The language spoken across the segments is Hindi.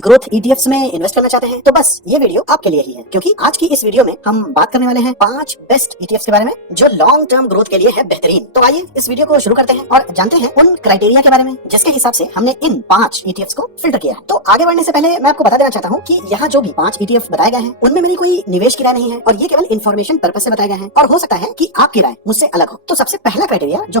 ग्रोथ ईटीएफ्स में इन्वेस्ट करना चाहते हैं तो बस ये वीडियो आपके लिए ही है, क्योंकि आज की इस वीडियो में हम बात करने वाले हैं 5 बेस्ट ईटीएफ्स के बारे में जो लॉन्ग टर्म ग्रोथ के लिए है बेहतरीन। तो आइए इस वीडियो को शुरू करते हैं और जानते हैं उन क्राइटेरिया के बारे में जिसके हिसाब से हमने इन 5 ईटीएफ्स को फिल्टर किया है। तो आगे बढ़ने से पहले मैं आपको बता देना चाहता हूँ कि यहाँ जो भी 5 ईटीएफ बताए गए हैं उनमें मेरी कोई निवेश की राय नहीं है और ये केवल इन्फॉर्मेशन पर्पज से बताए गए हैं और हो सकता है कि आपकी राय मुझसे अलग हो। तो सबसे पहला क्राइटेरिया जो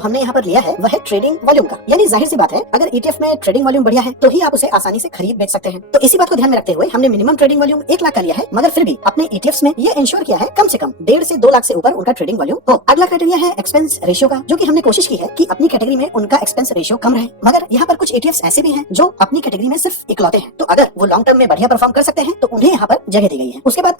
हमने यहाँ पर लिया है वह है ट्रेडिंग वॉल्यूम का। यानी जाहिर सी बात है, अगर ईटीएफ में ट्रेडिंग वॉल्यूम बढ़िया है तो ही आप उसे आसानी से खरीद बेच सकते हैं। तो इसी बात को ध्यान में रखते हुए हमने मिनिमम ट्रेडिंग वॉल्यूम 1 लाख का लिया है, मगर फिर भी अपने ईटीएफ्स में ये इंश्योर किया है कम से कम 1.5 से 2 लाख से ऊपर उनका ट्रेडिंग वॉल्यूम हो। अगला क्राइटेरिया है एक्सपेंस रेशियो का, जो कि हमने कोशिश की है कि अपनी कैटेगरी में उनका एक्सपेंस रेशियो कम रहे, मगर यहाँ पर कुछ ईटीएफ्स ऐसे भी हैं जो अपनी कैटेगरी में सिर्फ इकलौते हैं। तो अगर वो लॉन्ग टर्म में बढ़िया परफॉर्म कर सकते हैं तो उन्हें यहाँ पर जगह दी गई है। उसके बाद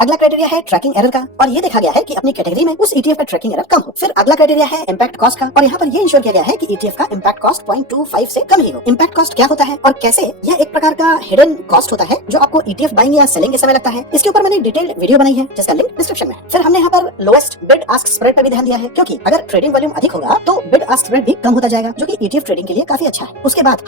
अगला क्राइटेरिया है ट्रैकिंग एरर का, और ये देखा गया है कि अपनी कैटेगरी में उस ईटीएफ का ट्रैकिंग एरर कम हो। फिर अगला क्राइटेरिया है इम्पैक्ट कॉस्ट का, और यहाँ पर ये इंश्योर किया गया है कि ईटीएफ का इम्पैक्ट कॉस्ट 0.25 से कम ही हो। इम्पैक्ट कॉस्ट क्या होता है और कैसे यह एक प्रकार का हिडन कॉस्ट होता है जो आपको ईटीएफ बाइंग या सेलिंग के समय लगता है, इसके ऊपर मैंने डिटेल्ड वीडियो बनाई है जिसका लिंक डिस्क्रिप्शन में है। फिर हमने यहाँ पर लोएस्ट बिड आस्क स्प्रेड पर भी ध्यान दिया है, क्योंकि अगर ट्रेडिंग वॉल्यूम अधिक होगा तो बिड आस्क स्प्रेड भी कम होता जाएगा, जो कि ईटीएफ ट्रेडिंग के लिए काफी अच्छा है। उसके बाद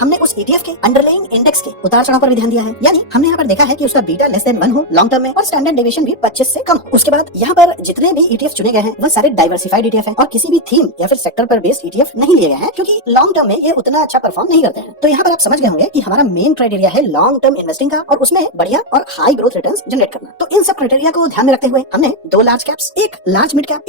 हमने उस ईटीएफ के अंडरलाइंग इंडेक्स के उतार चढ़ाव पर भी ध्यान दिया है, यानी हमने यहाँ पर देखा है कि उसका बीटा लेस देन 1 हो लॉन्ग टर्म में और स्टैंडर्ड डेविएशन भी 25 से कम हो। उसके बाद यहाँ पर जितने भी ईटीएफ चुने गए हैं वह सारे डाइवर्सिफाइड ईटीएफ हैं और किसी भी थीम या फिर सेक्टर पर बेस्ड ईटीएफ नहीं लिए गए हैं, क्योंकि लॉन्ग टर्म में ये उतना अच्छा परफॉर्म नहीं करते हैं। तो यहाँ पर आप समझ गए होंगे कि हमारा मेन क्राइटेरिया है लॉन्ग टर्म इन्वेस्टिंग का और उसमें बढ़िया और हाई ग्रोथ रिटर्न्स जनरेट करना। तो इन सब क्राइटेरिया को ध्यान में रखते हुए हमने 2 लार्ज कैप्स, एक लार्ज मिड कैप,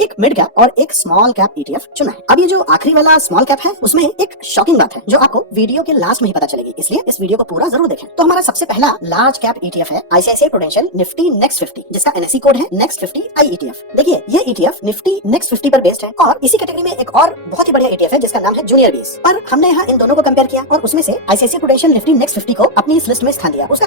एक मिड कैप और एक स्मॉल कैप ईटीएफ चुना है। अब ये जो आखिरी वाला स्मॉल कैप है उसमें एक शॉकिंग बात है जो आपको वीडियो के लास्ट में ही पता चलेगी, इसलिए इस वीडियो को पूरा जरूर देखें। तो हमारा सबसे पहला लार्ज कैप ईटीएफ है आईसीआईसीआई प्रूडेंशियल निफ्टी नेक्स्ट 50, जिसका एनएससी कोड है नेक्स्ट 50 आई ईटीएफ। देखिए ये ईटीएफ निफ्टी नेक्स्ट 50 पर बेस्ड है और इसी कैटेगरी में एक और बहुत ही बढ़िया ईटीएफ है जिसका नाम है जूनियर बीस। पर हमने यहाँ इन दोनों को कंपेयर किया और उसमें से आईसीआईसीआई प्रूडेंशियल निफ्टी नेक्स्ट 50 को अपनी इस लिस्ट में स्थान दिया। उसका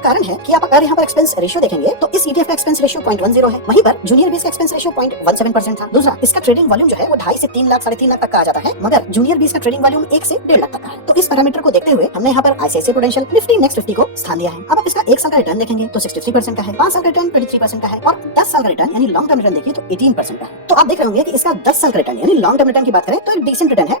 कारण है कि आप अगर यहाँ पर एक्सपेंस रेशियो देखेंगे तो इस ईटीएफ का एक्सपेंस रेशियो 0.10 है, वहीं पर जूनियर बीस का एक्सपेंस रेशियो 0.17% था। दूसरा, इसका ट्रेडिंग वॉल्यूम जो है वो 2.5 से 3 लाख 3.5 लाख तक का आ जाता है, मगर जूनियर बीस का ट्रेडिंग वॉल्यूम 1 से 1.5 लाख तक का है। तो इस पैरामीटर को देखते हुए हमने यहाँ पर आईसीआईसीआई प्रूडेंशियल निफ्टी नेक्स्ट 50 को स्थान दिया है। अब आप इसका 1 साल का रिटर्न देखेंगे तो 63% का है, 5 साल का रिटर्न 23% का है और 10 साल का रिटर्न यानी लॉन्ग टर्म रिटर्न देखिए तो 18% का है। तो आप देख रहे होंगे कि इसका 10 साल का रिटर्न यानी लॉन्ग टर्म रिटर्न की बात करें तो एक डिसेंट रिटर्न है,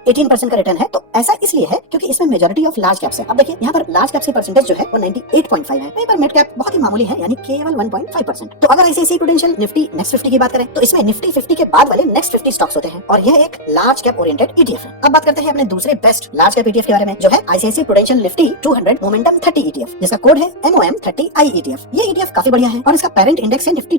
18% का रिटर्न है। तो ऐसा इसलिए है क्योंकि इसमें मेजॉरिटी ऑफ लार्ज कैप्स है। अब देखिए यहाँ पर लार्ज कैप्स की परसेंटेज जो है वो 98.5 है, वहीं पर मिड कैप बहुत ही मामूली है यानी केवल 1.5%। तो अगर आईसीआईसीआई प्रूडेंशियल निफ्टी नेक्स्ट 50 की बात करें तो इसमें निफ्टी 50 के बाद वाले नेक्स्ट 50 स्टॉक्स होते हैं और यह एक लार्ज कैप ओरिएंटेड ईटीएफ है। अब बात करते हैं अपने दूसरे बेस्ट लार्ज कैप ईटीएफ के बारे में, जो है ICICI prudential Nifty 200 momentum 30 ETF, जिसका कोड है MOM 30 आई ईटीएफ। ये ईटीएफ काफी बढ़िया है और इसका पेरेंट इंडेक्स है निफ्टी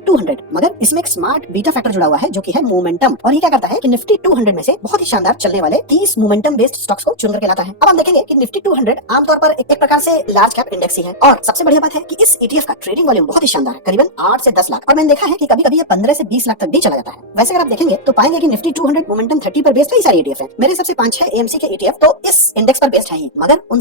200, मगर इसमें एक स्मार्ट बीटा फैक्टर जुड़ा हुआ है जो कि है मोमेंटम, और ये क्या करता है कि निफ्टी 200 में से बहुत ही शानदार चलने वाले 30 मोमेंटम बेस्ड स्टॉक्स को चुन करके लाता है। अब हम देखेंगे कि निफ्टी 200 आमतौर पर एक प्रकार से लार्ज कैप इंडेक्स ही है, और सबसे बढ़िया बात है कि इस ईटीएफ का ट्रेडिंग वॉल्यूम बहुत ही शानदार है, करीबन 8 से 10 लाख, और मैंने देखा है कि कभी-कभी ये 15 से 20 लाख तक भी चला जाता है। वैसे अगर आप देखेंगे तो पाएंगे कि निफ्टी 200 मोमेंटम 30 पर बेस्ड कई सारे ईटीएफ है। मेरे सबसे 5-6 एएमसी के ईटीएफ तो इस इंडेक्स पर बेस्ड है ही, मगर उन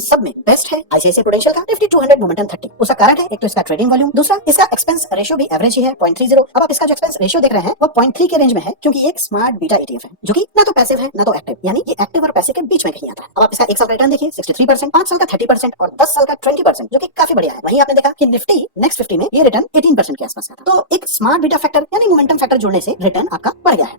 सब में बेस्ट है आईसीआईसीआई प्रूडेंशियल का निफ्टी 200 मोमेंटम 30। उसका कारण है एक तो इसका ट्रेडिंग वॉल्यूम, दूसरा इसका एक्सपेंस रेशियो भी एवरेज ही है 0.30। अब आप इसका जो एक्सपेंस रेशियो देख रहे हैं वो 0.3 के रेंज में है, क्योंकि एक स्मार्ट बीटा ईटीएफ है जो कि ना तो पैसिव है ना तो एक्टिव, यानी ये एक्टिव और पैसिव के बीच में कहीं आता है। अब आप इसका 1 साल का रिटर्न देखिए 63%, 5 साल का 30% और 10 साल का 20%, जो कि काफी बढ़िया है। वहीं आपने देखा कि निफ्टी नेक्स्ट 50 में ये रिटर्न 18% के आसपास का था। तो एक स्मार्ट बीटा फैक्टर यानी मोमेंटम फैक्टर जुड़ने से रिटर्न आपका बढ़ गया है।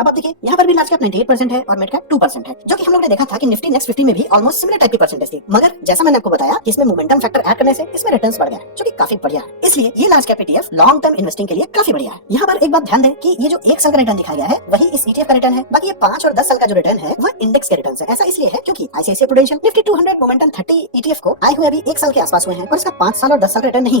अब आप देखिए यहाँ पर भी लार्ज कैप 98% है और मिड कैप 2% है, जो कि हम लोग ने देखा था कि निफ्टी नेक्स्ट 50 में भी ऑलमोस्ट सिमिलर टाइप की परसेंटेज थी, मगर जैसा मैंने आपको बताया कि इसमें मोमेंटम फैक्टर ऐड करने से इसमें रिटर्न्स बढ़ गया है, जो कि काफी बढ़िया है। इसलिए ये large cap ETF long term investing के लिए काफी बढ़िया है। यहाँ पर एक बात ध्यान दें कि ये जो 1 साल का रिटर्न दिखाया गया है वही इस ईटीएफ का रिटर्न है, बाकी ये 5 और 10 साल का जो रिटर्न है वह इंडेक्स के रिटर्न है। ऐसा इसलिए है क्योंकि ICICI prudential Nifty 200 momentum 30 ETF को आए हुए अभी 1 साल के आसपास हुए हैं और इसका 5 साल और 10 साल का रिटर्न नहीं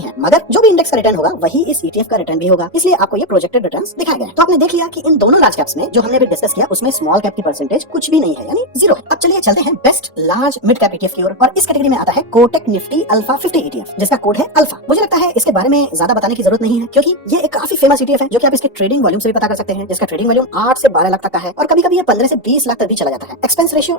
है, मगर जो भी इंडेक्स का रिटर्न होगा वही इस ईटीएफ का रिटर्न भी होगा, इसलिए आपको ये प्रोजेक्टेड रिटर्न्स दिखाए गए हैं। तो आपने देख लिया कि इन दोनों लार्ज कैप्स में जो हमने अभी डिस्कस किया उसमें स्मॉल कैप की परसेंटेज कुछ भी नहीं है, यानी 0 है। अब चलिए चलते हैं best large mid cap ETF की ओर, और इस कैटेगरी में आता है कोटक निफ्टी अल्फा 50 ईटीएफ, जिसका कोड है अल्फा। मुझे लगता है इसके बारे में ज्यादा बताने की जरूरत नहीं है, क्योंकि ये एक काफी फेमस ईटीएफ है जो कि आप इसके ट्रेडिंग वॉल्यूम से भी पता कर सकते हैं, जिसका ट्रेडिंग वॉल्यूम 8 से 12 लाख तक का है और कभी-कभी ये 15 से 20 लाख तक भी चला जाता है। एक्सपेंस रेशियो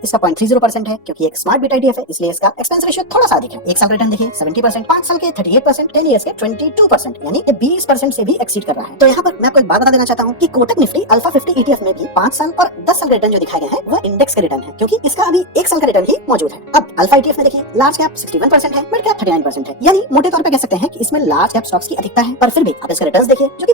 इसका 0.30% है, क्योंकि एक स्मार्ट बीटा ईटीएफ है इसलिए इसका एक्सपेंस रेशियो थोड़ा सा अधिक है। 1 साल रिटर्न देखिए 70%, 5 साल के 38%, 10 इयर्स के 22%, यानी ये 20% से भी एक्सीड कर रहा है। तो यहाँ पर मैं आपको एक बात बता देना चाहता हूँ कि कोटक निफ्टी अल्फा 50 ईटीएफ में भी 5 साल और 10 साल रिटर्न जो दिखाए गए हैं वह इंडेक्स के रिटर्न है, क्योंकि इसका अभी 1 साल का रिटर्न ही मौजूद है। अब अल्फा ईटीएफ में देखिए लार्ज कैप 61% है, मिड कैप 39% है, यानी मोटे तौर पे कह सकते हैं कि इसमें लार्ज कैप स्टॉक्स की अधिकता है, पर फिर भी आप इसके रिटर्न्स देखिए जो कि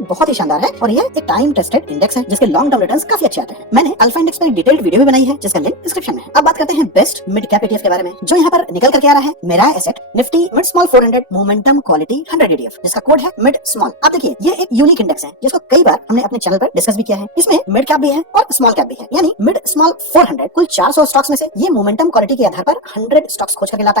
बहुत ही शानदार है और यह एक टाइम टेस्टेड इंडेक्स है जिसके लॉन्ग टर्म रिटर्न्स काफी अच्छे आते हैं। मैंने अल्फा इंडेक्स पर एक डिटेल्ड वीडियो भी बनाई है जिसका लिंक डिस्क्रिप्शन में है। अब बात करते हैं बेस्ट मिड कैप ईटीएफ के बारे में, जो यहाँ पर निकल करके आ रहा है मेरा asset Nifty mid small 400 movement momentum quality 100 ETF, जिसका कोड है मिड स्मॉल। आप देखिए ये एक यूनिक इंडेक्स है जिसको कई बार हमने अपने चैनल पर डिस्कस भी किया है। इसमें मिड कैप भी है और स्मॉल कैप भी है, यानी मिड स्मॉल 400 कुल 400 स्टॉक्स में से ये मोमेंटम क्वालिटी के आधार पर 100 स्टॉक्स खोज करके लाता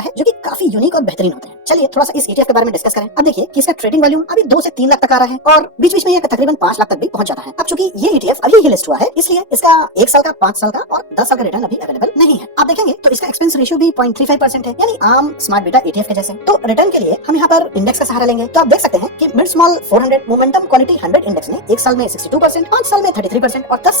है, जो कि काफी यूनिक और बेहतरीन होते हैं। चलिए थोड़ा सा इस ETF के बारे में डिस्कस करें। अब देखिए कि इसका ट्रेडिंग वॉल्यूम अभी 2 से 3 लाख तक आ रहा है और बीच बीच में ये तकरीबन 5 लाख तक भी पहुंच जाता है। अब चूंकि ये ETF अभी ही लिस्ट हुआ है, इसलिए इसका 1 साल का, 5 साल का और 10 साल का रिटर्न अभी अवेलेबल नहीं है। आप देखेंगे तो इसका एक्सपेंस रेशियो भी 0.35% है, यानी आम स्मार्ट बीटा ETF के जैसे। तो रिटर्न के लिए हम यहाँ पर इंडेक्स का सहारा लेंगे, तो आप देख सकते हैं कि mid small 400 momentum quality 100 index ने 1 साल में 62%, 5 साल में 33% और 10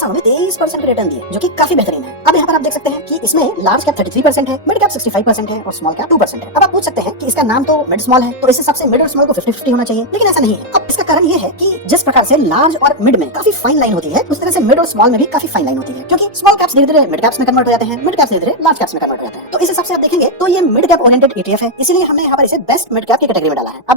साल में 23% रिटर्न दिए, जो कि काफी बेहतरीन है। अब यहाँ पर आप देख सकते हैं कि इसमें लार्ज कैप 33% है, मिड कैप 65% है और स्मॉल कैप 2% है। अब आप पूछ सकते हैं कि इसका नाम तो मिड स्मॉल है, तो इस हिसाब से मिड और स्मॉल को 50-50 होना चाहिए, लेकिन ऐसा नहीं है। अब इसका कारण ये है कि जिस प्रकार से लार्ज और मिड में काफी फाइन लाइन होती है, उस तरह से मिड और स्मॉल में भी काफी फाइन लाइन होती है, क्योंकि स्मॉल कैप्स धीरे धीरे मिड कैप्स में कन्वर्ट हो जाते हैं, मिड कैप्स धीरे धीरे लार्ज कैप्स में कन्वर्ट हो जाते हैं। तो इस हिसाब से आप देखेंगे तो ये मिड कैप ओरिएंटेड ETF है, इसीलिए हमने यहाँ पर इसे बेस्ट मिड कैप की कैटेगरी में डाला है। अब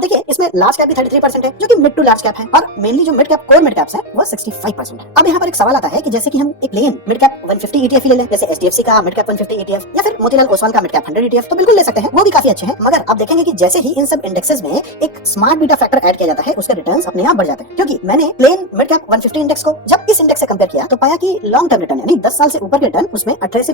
देखिए इसमें लार्ज कैप भी 33% है, जो कि मिड टू लार्ज कैप है, और मेनली जो mid cap core mid caps है वो 65% है। अब यहाँ पर एक सवाल आता है कि जैसे कि हम एक प्लेन मिड कैप 150 ETF ले लें, जैसे HDFC का मिड कैप 150 ETF या फिर मोतीलाल ओसवाल का मिड कैप 100 ETF, तो बिल्कुल ले सकते हैं, वो भी काफी अच्छे हैं। मगर आप देखेंगे कि जैसे ही इन सब इंडेक्सेस में एक स्मार्ट बीटा फैक्टर ऐड किया जाता है, उसके रिटर्न्स अपने आप बढ़ जाते हैं। क्योंकि मैंने प्लेन मिड कैप 150 इंडेक्स को जब इस इंडेक्स से कंपेयर किया तो पाया कि लॉन्ग टर्म रिटर्न यानी 10 साल से ऊपर के रिटर्न उसमें 18 से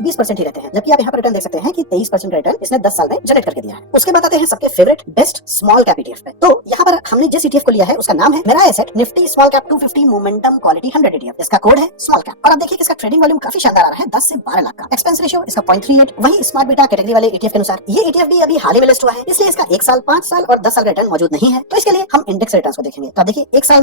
20% ही रहते हैं, जबकि आप यहाँ पर रिटर्न देख सकते हैं कि 23% रिटर्न इसने 10 साल में जनरेट करके दिया है। उसके बाद आते हैं सबके favourite best small cap ETF पे। तो यहाँ पर हमने जिस ETF को लिया है उसका नाम है मेरा asset Nifty small cap 250 momentum quality 100 ETF, इसका कोड है स्मॉल कैप। और आप देखिए कि इसका ट्रेडिंग वॉल्यूम काफी शानदार आ रहा है, 10 से 12 लाख का। एक्सपेंस रेशियो इसका 0.38, वही स्मार्ट बीटा कैटेगरी वाले ETF के अनुसार। ये ETF भी अभी हाल ही में लिस्ट हुआ है, इसलिए इसका 1 साल, 5 साल और 10 साल रिटर्न मौजूद नहीं है। तो इसके लिए हम इंडेक्स रिटर्न को देखेंगे। तो आप देखिए 1 साल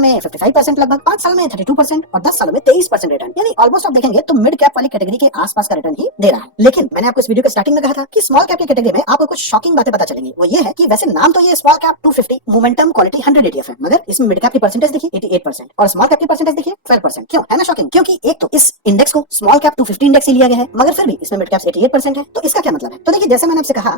में 55% लगभग, 5 साल में 32% और 10 सालों में 23% रिटर्न, यानी ऑलमोस्ट आप देखेंगे तो मिड कैप वाली कैटेगरी के आसपास का रिटर्न ही दे रहा है। लेकिन मैंने आपको इस वीडियो के स्टार्टिंग में कहा था कि स्मॉल कैप की कैटेगरी में आपको कुछ शॉकिंग बातें पता चलेंगी। वो ये है कि वैसे नाम तो ये small cap 250 momentum quality 100 ETF है, मगर इसमें मिड कैप की परसेंटेज देखिए 88% और स्मॉल कैप की परसेंटेज देखिए 12%। क्यों है ना शॉकिंग? क्योंकि एक तो इस इंडेक्स को स्मॉल कैप 250 इंडेक्स ही लिया गया है, मगर फिर भी इसमें मिड कैप 88% है। तो इसका क्या मतलब है? तो देखिए जैसे मैंने आपसे कहा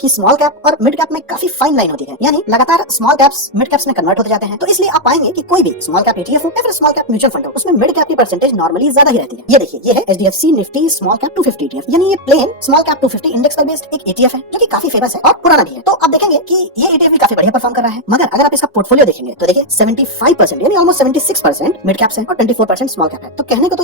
कि स्मॉल कैप और मिड कैप में काफी फाइन लाइन होती है, यानी लगातार स्मॉल कैप्स मिड कैप्स में कन्वर्ट होते जाते हैं। तो इसलिए आप पाएंगे कि कोई भी स्मॉल कैप ETF हो या फिर स्मॉल कैप म्यूचुअल फंड हो, उसमें मिड कैप की परसेंटेज नॉर्मली ज्यादा ही रहती है। ये देखिए ये है HDFC Nifty small cap 250 ETF, यानी ये प्लेन स्मॉल कैप 250 इंडेक्स पर बेस्ड एक ETF है, जो कि काफी फेमस है और पुराना भी है। तो आप देखेंगे कि ये ETF भी काफी बढ़िया परफॉर्म कर रहा है। मगर अगर आप इसका पोर्टफोलियो देखेंगे तो देखिए 75% यानी ऑलमोस्ट 76% मिड कैप्स है और 24% स्मॉल कैप है। तो कहने को तो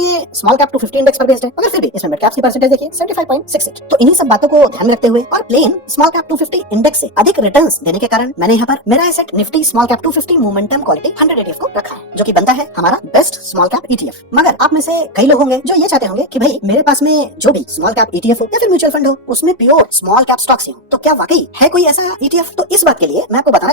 ये स्मॉल कैप 250 इंडेक्स पर बेस्ड है, मगर फिर भी इसमें मिड कैप्स की परसेंटेज देखिए 75.68। तो इन्हीं सब बातों को ध्यान में रखते हुए और प्लेन स्मॉल कैप 250 इंडेक्स से अधिक रिटर्न्स देने के कारण मैंने यहाँ पर मेरा asset Nifty small cap 250 momentum quality 100 ETF को रखा है, जो कि बनता है हमारा बेस्ट स्मॉल कैप ETF। मगर आप में से कई लोग होंगे जो ये चाहते होंगे कि भाई मेरे पास में जो भी स्मॉल कैप ETF हो या फिर म्यूचुअल फंड हो, उसमें प्योर स्मॉल कैप स्टॉक्स ही हो। तो क्या वाकई है कोई ऐसा ETF? तो इस बात के लिए मैं आपको बताना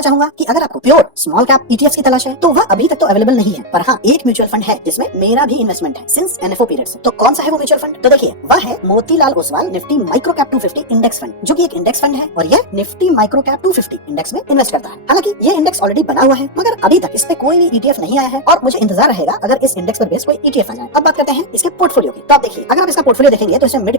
चाहूंगा कि अगर आपको प्योर स्मॉल कैप ETFs की तलाश है तो वह अभी तक तो अवेलेबल नहीं है, पर हाँ एक म्यूचुअल फंड है जिसमें मेरा भी इन्वेस्टमेंट है सिंस NFO पीरियड से। तो कौन सा है वो म्यूचुअल फंड? तो देखिए वह है Motilal Oswal Nifty micro cap 250 index fund, जो कि एक इंडेक्स फंड है और यह निफ्टी माइक्रो कैप 250 इंडेक्स में इन्वेस्ट करता है। हालांकि ये इंडेक्स ऑलरेडी बना हुआ है, मगर अभी तक इस पे कोई भी ETF नहीं आया है और मुझे इंतजार रहेगा अगर इस इंडेक्स पर बेस्ड कोई ETF आ जाए। अब बात करते हैं इसके पोर्टफोलियो की। तो आप देखिए अगर आप इसका पोर्टफोलियो देखेंगे तो इसमें मिड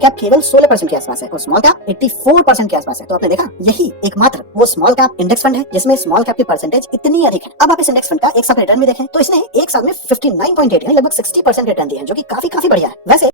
कैप केवल 16% के आसपास है और स्मॉल कैप 84% के आसपास है। तो आपने देखा यही एकमात्र वो स्मॉल कैप इंडेक्स फंड है जिसमें स्मॉल कैप की परसेंटेज इतनी अधिक है। अब आप इस इंडेक्स फंड का एक साल रिटर्न भी देखें तो इसने एक साल में 59.8 यानी लगभग 60% रिटर्न दिया है, जो कि काफी बढ़िया है। वैसे